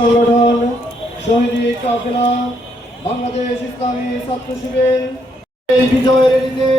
সংগঠন শহীদ কাফেলা বাংলাদেশ ইসলামী ছাত্র শিবির এই বিজয়ের রেলিতে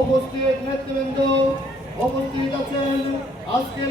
উপস্থিত নেতৃবৃন্দ উপস্থিত আছেন আজকের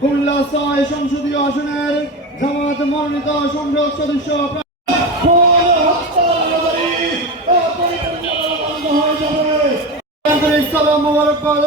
কুমিল্লা ৬ সংসদীয় আসনের জামায়াত মনোনীত সংসদ সদস্য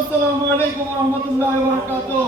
আসসালামু আলাইকুম ওয়া রাহমাতুল্লাহি ওয়া বারাকাতুহু।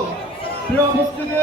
প্রিয় উপস্থিতি,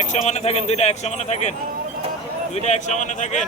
এক সমানে থাকেন, দুইটা এক সমানে থাকেন, দুইটা এক সমানে থাকেন।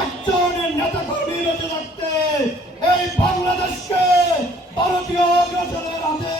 একজনের নেতা কর্মী বেঁচে থাকতে এই বাংলাদেশকে ভারতীয় অগ্রসরের হাতে,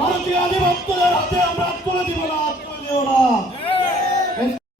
ভারতীয় আধিপত্যের হাতে আমরা তুলে দিব না, তুলে দেব না।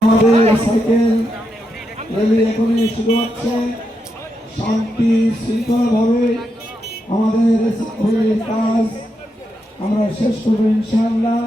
আমাদের সাইকেল র্যালি এখনই শুরু হচ্ছে। শান্তি শৃঙ্খলা ভাবে আমাদের কাজ আমরা শেষ করবো ইনশাআল্লাহ।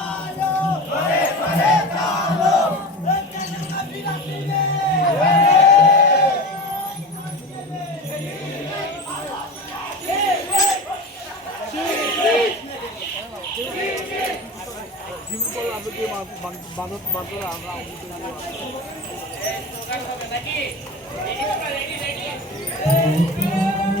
আমরা